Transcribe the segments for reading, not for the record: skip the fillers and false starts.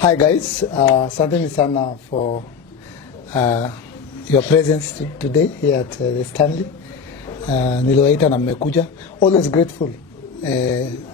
Hi guys, asanteni sana for your presence today here at the Stanley. Niliwaita na mmekuja. Always grateful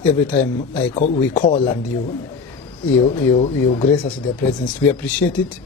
every time we call and you grace us with your presence. We appreciate it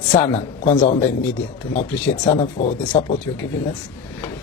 sana. Kwanza online media, tuna appreciate sana for the support you're giving us.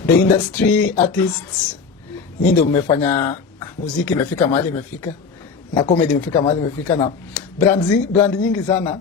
The industry, artists, nyinyi ndio mmefanya muziki imefika mahali imefika, na comedy imefika mahali imefika, na brand nyingi sana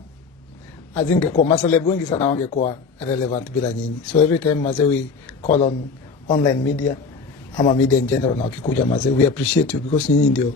azingekuwa, maselebu wengi sana wangekuwa relevant bila nyinyi. So every time mazee we call on online media ama media in general, na wakikuja mazee, we appreciate you because nyinyi ndio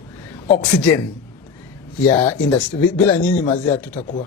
oxygen ya industry. Bila nyinyi mazee tutakuwa,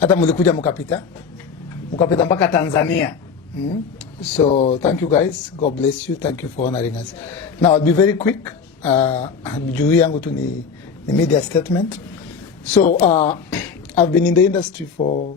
hata mlikuja mkapita mpaka Tanzania. So thank you guys, God bless you, thank you for honoring us. Now I'll be very quick. Juu yangu tu ni media statement. So I've been in the industry for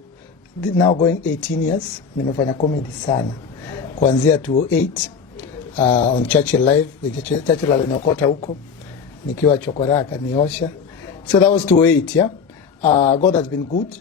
now going 18 years. Nimefanya comedy sana kuanzia 2008 on Churchill Live. Churchill alinokota huko nikiwa chokora akaniosha. So that was 2008, yeah. God has been good.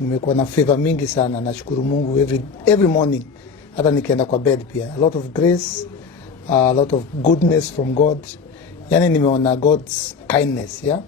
Nimekuwa na favor mingi sana, nashukuru Mungu every morning, hata nikienda kwa bed pia. A lot of grace, a lot of goodness from God. Yani nimeona God's kindness, yeah.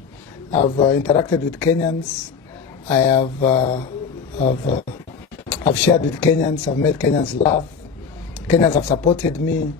I've interacted with Kenyans. I've shared with Kenyans. I've made Kenyans laugh. Kenyans have supported me.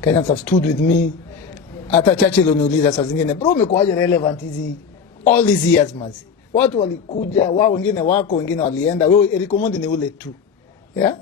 Kenyans have stood with me. Hata Churchill uniuliza saa zingine, bro, umekuaje relevant hizi all these years mazi? Watu walikuja, wao wengine wako, wengine walienda. Wewe Eric Omondi ni ule tu. Yeah?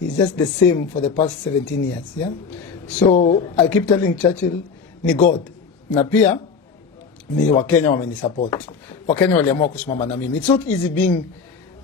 He's just the same for the past 17 years, yeah? So I keep telling Churchill ni God. Na pia ni Wakenya wamenisupport. Wakenya waliamua kusimama na mimi. It's not easy being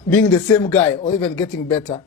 the same guy or even getting better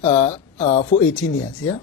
for 18 years, yeah?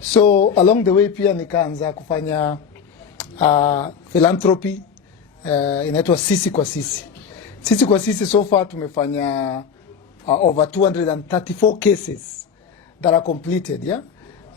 So along the way pia nikaanza kufanya philanthropy, inaitwa Sisi kwa Sisi. Sisi kwa Sisi, so far tumefanya over 234 cases that are completed, yeah?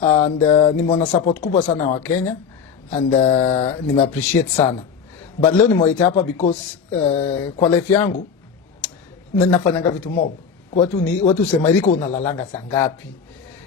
And nimeona support kubwa sana wa Kenya, and nime appreciate sana. But leo nimewaita hapa because kwa life yangu nafanyanga vitu mob. Watu sema Eriko unalalanga saa ngapi?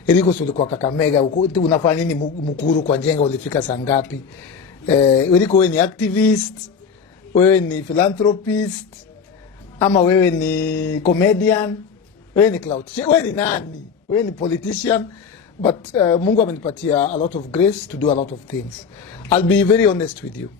Eriko ulikuwa Kakamega, unafanya nini Mukuru kwa Njenga, ulifika saa ngapi? Eriko wewe ni activist, wewe ni philanthropist, ama wewe ni comedian, wewe ni clout, wewe ni nani? Wewe ni politician? But Mungu amenipatia a lot of grace to do a lot of things. I'll be very honest with you.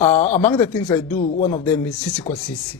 Among the things I do, one of them is Sisi kwa Sisi.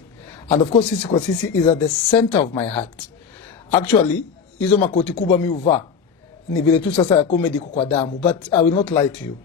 And of course, Sisi kwa Sisi is at the center of my heart. Actually, hizo makoti kubwa mi uvaa ni vile tu sasa ya comedy kwa damu. But I will not lie to you.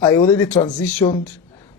I already transitioned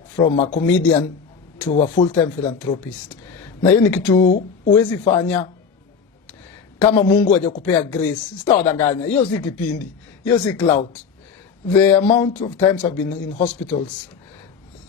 from a comedian to a full-time philanthropist. Na hiyo ni kitu uwezi fanya kama Mungu hajakupea grace. Sitawadanganya. Hiyo si kipindi. Hiyo si clout. The amount of times I've been in hospitals,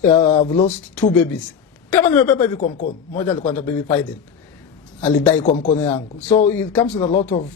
I've lost 2 babies. Kama nimebeba hivi kwa mkono. Mmoja alikuwa na baby Biden. Alidai kwa mkono yangu. So it comes with a lot of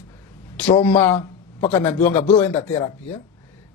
trauma. Paka naambiwanga, bro, enda therapy, yeah?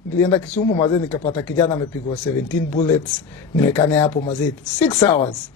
Nilienda Kisumu mazee, nikapata kijana amepigwa 17 bullets. Nimekane hapo mazee 6 hours.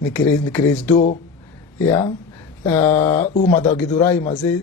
Nikiraise do, yeah? Umada Githurai mazee,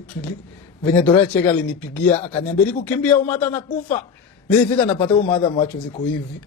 venye Dorea Chega alinipigia akaniambia nikukimbia umada nakufa. Nilifika napata umada macho ziko hivi.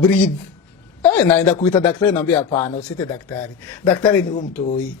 Breathe. Naenda kuita daktari, naambia hapana, usite daktari. Daktari ni mtoi.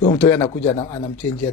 Huyo mtoi anakuja anamchangia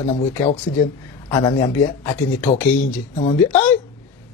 anamwekea oxygen, ananiambia ati nitoke nje. Namwambia,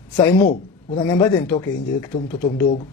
Saimo, unaniambiaje nitoke nje kitu mtoto mdogo?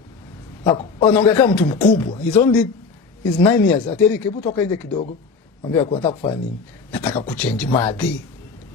Anaongea kama mtu mkubwa. He's 9 years. Ateri kebu toka nje kidogo. Mwambia unataka kufanya nini? Nataka kuchange madhi.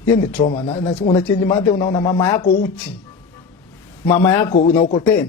Hiyo ni trauma. Na una change madhi, unaona mama yako uchi. Mama yako uko 10.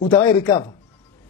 Utawahi recover.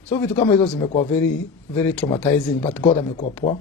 So vitu kama hizo zimekuwa very very traumatizing, but God amekuwa poa.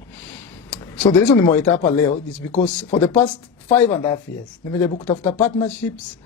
So the reason nimewaita hapa leo is because for the past 5.5 years nimejaribu kutafuta partnerships,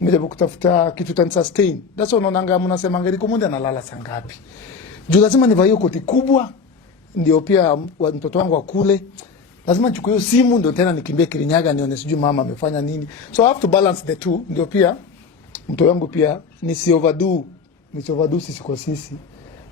nimejaribu kutafuta kitu tan sustain. That's why unaonanga mnasema Eriko Omondi analala saa ngapi. Juu lazima nivae hiyo koti kubwa ndio pia mtoto wangu akule. Lazima nichukue hiyo simu ndio tena nikimbie Kirinyaga nione sijui mama amefanya nini. So I have to balance the two, ndio pia mtoto wangu pia nisi overdo Sisi kwa Sisi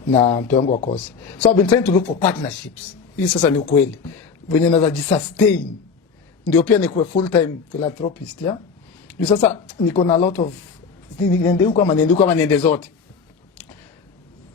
na mtoto wangu akose. So I've been trying to look for partnerships. hii sasa ni ukweli. Venye naweza jisustain ndio pia nikuwe full time philanthropist, ya. Sasa niko na a lot of niende huko ama niende zote.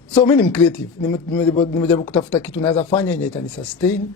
So mimi ni creative. Nimejaribu kutafuta kitu naweza fanya yenye itani sustain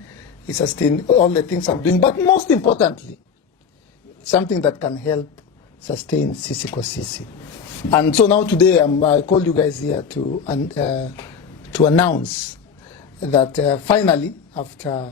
all the things I'm doing, but most importantly something that can help sustain sisi kwa sisi. And so now today I called you guys here to announce that finally, after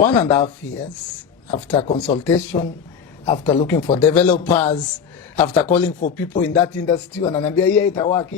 1.5 years, after consultation, after looking for developers, after calling for people in that industry, wananiambia hii itawak,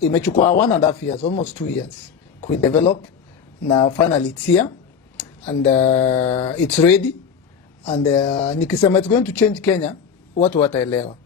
imechukua 1.5 years, almost 2 years, we develop. Now finally it's here and it's ready. And nikisema it's going to change Kenya, watu wataelewa.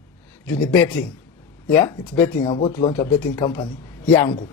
Juu ni betting. Yeah, it's betting. I'm about to launch a betting company yangu.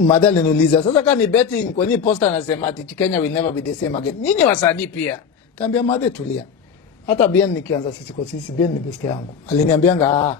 Madali niuliza, sasa kama ni betting, kwa nini poster anasema ati Kenya will never be the same again? Nyinyi wasanii pia. Kaambia Madhe tulia. Hata Bien nikianza sisi kwa sisi, Bien ni best yangu. Aliniambianga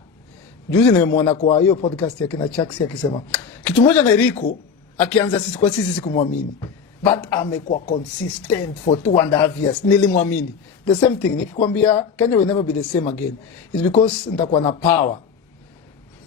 juzi nimemwona kwa hiyo podcast ya kina Chaksi akisema kitu moja na Eriko akianza sisi kwa sisi sikumwamini. But amekuwa consistent for 2.5 years. Nilimwamini. The same thing. Nikikwambia Kenya will never be the same again. It's because nitakuwa na power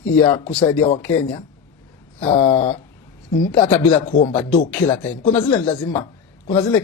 ya kusaidia wa Kenya hata bila kuomba do kila time. Kuna zile lazima. Kuna zile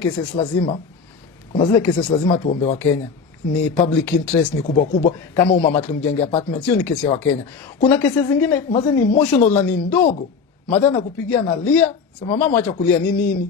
cases lazima tuombe wa Kenya. Ni public interest, ni kubwa. Kama umama tumjenge apartment, sio ni kesi ya wa Kenya. Kuna cases zingine maze ni emotional na ni ndogo. Madana kupigia na lia. Sema mama acha kulia nini?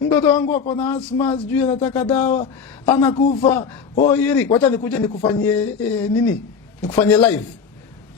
Mtoto wangu ako na asthma, sijui anataka dawa, anakufa. Oh, Eric, wacha nikuje nikufanyie nini? Nikufanyie live.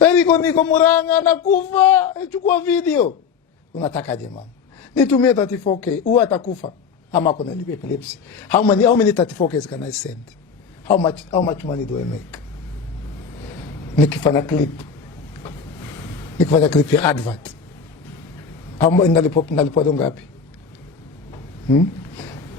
Eric niko Murang'a anakufa, chukua video. Unatakaje mama? Nitumie 34k, huwa atakufa ama kuna epilepsy. How many 34k can I send? How much money do I make? Nikifanya clip ya advert. Nalipwa ngapi?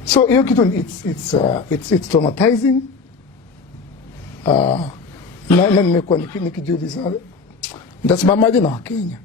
So hiyo kitu it's traumatizing. Na nimekuwa nikijiuliza ndasimamaje na Wakenya?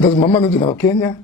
Ndasimamaje na Wakenya?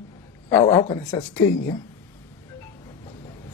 How can I sustain, yeah?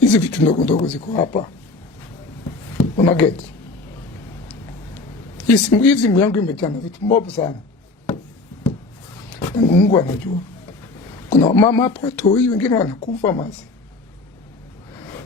Hizi vitu ndogo ziko hapa. Una get? Hizi simu yangu imejaa na vitu mob sana. Mungu anajua. Kuna mama hapo watoi wengine wanakufa masi.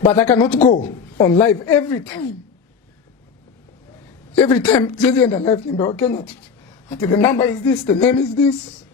But I cannot go on live every time. Every time Zedi and live nimbe wa Kenya. Ati the number is this, the name is this.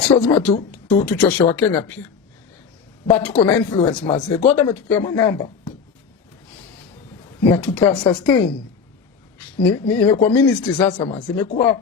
So lazima tuchoshe wa Kenya pia. But tuko na influence masi. God ametupea manamba. Na tuta sustain. Imekuwa ministry sasa masi. Imekuwa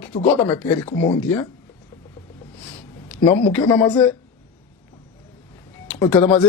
kitu God amepea Rikomondi, ya. Na mkiona mazee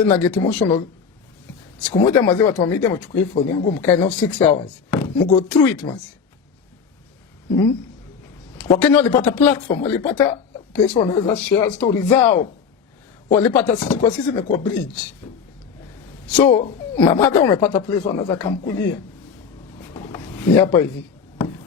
na get emotional. Siku moja mazee watu wa media mchukua hii phone yangu mkae nao 6 hours. Mgo through it mazee. Wakenya walipata platform, walipata place wanaweza share stories zao. Walipata sisi kwa sisi imekuwa bridge. So mamada wamepata place wanaweza kamkulia. Ni hapa hivi.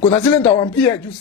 Kuna zile ndawaambia juu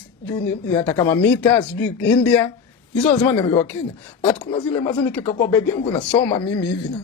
nataka kama mita, sijui India. Hizo lazima nimewa Kenya. But kuna zile mazee nikika kwa bed yangu nasoma mimi hivi na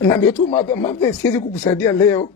naambia tu madhe siwezi kukusaidia leo.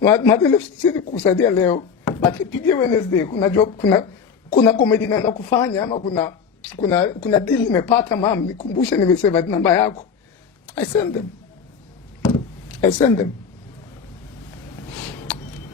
Madhe siwezi kukusaidia leo. But nipigie Wednesday kuna job kuna comedy na kufanya ama kuna deal nimepata mam nikumbushe nimesema namba yako. I send them.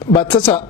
But sasa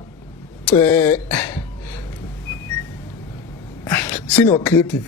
sini wa creative.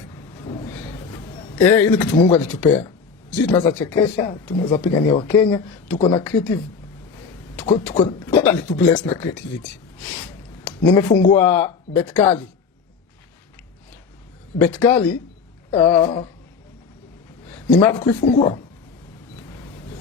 Hili kitu Mungu alitupea. Sisi tunaweza chekesha, tunaweza pigania wa Kenya, tuko na creative. God alitubless na creativity. Nimefungua Betkali. Nimeanza kuifungua.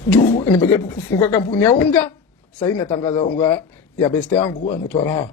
Juu nimejaribu kufungua kampuni ya unga, sasa natangaza unga ya best yangu anaitwa Raha.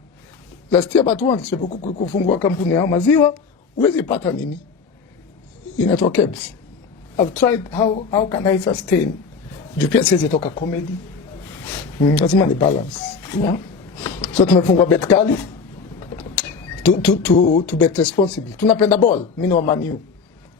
Last year but once kufungua kampuni ya maziwa, uwezi pata nini? Inaitwa Kebs. I've tried how can I sustain. Juu pia siwezi toka comedy. Lazima ni balance. Yeah. So tumefungua Betkali. to bet responsibly. Tunapenda ball, mimi ni wa Man U,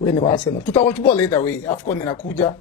wewe ni wa Arsenal. Tutawatch ball either way. AFCON inakuja,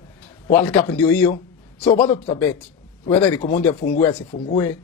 World Cup ndio hiyo. So bado tutabet. Whether Rikomondi afungue asifungue,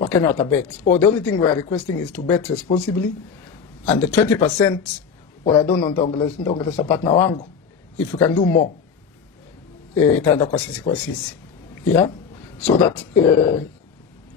Wakenya watabet. Or the only thing we are requesting is to bet responsibly, and the 20% what I don't know nitaongelesha partner wangu, if you can do more, itaenda kwa sisi. Yeah? So that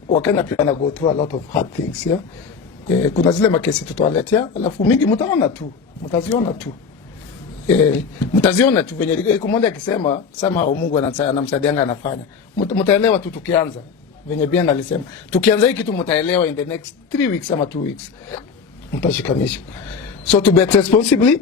Wakenya pia wana go through a lot of hard things, yeah? Kuna zile makesi tutawaletea, alafu mingi mtaziona tu venye Rikomondi akisema sama Mungu anamsaidianga anafanya. Mtaelewa tu tukianza. Venye Bien alisema. Tukianza hii kitu mtaelewa in the next 3 weeks ama 2 weeks. Mtashikanisha. So to bet responsibly,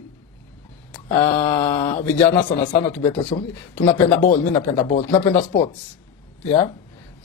vijana sana to bet responsibly. Tunapenda ball, mimi napenda ball. Tunapenda sports. Yeah?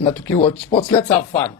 Na tukiwatch sports, let's have fun.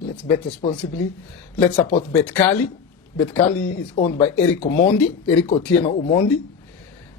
Let's bet responsibly. Let's support Betkali. Betkali is owned by Eric Otieno Omondi.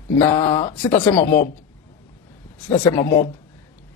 Na sitasema mob.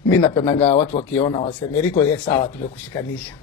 Mimi napendanga watu wakiona waseme Eriko, yes, sawa, tumekushikanisha.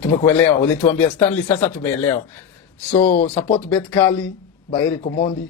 Tumekuelewa. Ulituambia Stanley, sasa tumeelewa. So support Betkali by Eric Omondi.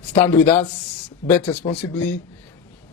Stand with us, bet responsibly,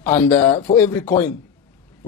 and for every coin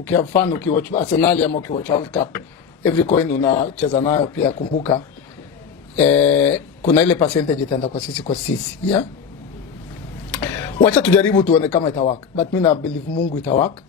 have fun ukiwatch Arsenal ama ukiwatch World Cup, every coin unacheza nayo pia kumbuka kuna ile percentage itaenda kwa sisi, yeah. Wacha tujaribu tuone kama itawaka, but mimi na believe Mungu itawaka.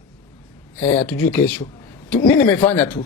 Hatujui kesho. Mimi nimefanya tu.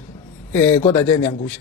God hajaniangusha.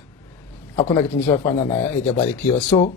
Hakuna kitu nishafanya na hajabarikiwa. So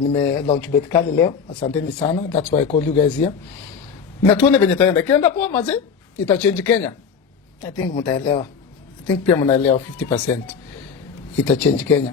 nime launch Betkali leo. Asanteni sana. That's why I call you guys here. Na tuone venye taenda. Kienda poa maze, ita change Kenya. I think mtaelewa. I think pia mnaelewa 50%. Ita change Kenya.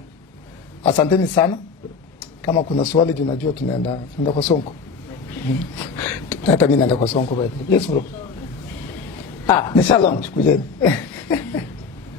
Asanteni sana. Kama kuna swali unajua tunaenda kwa Sonko. Hata mimi naenda kwa Sonko by the way. Yes bro. Nisha launch kujeni.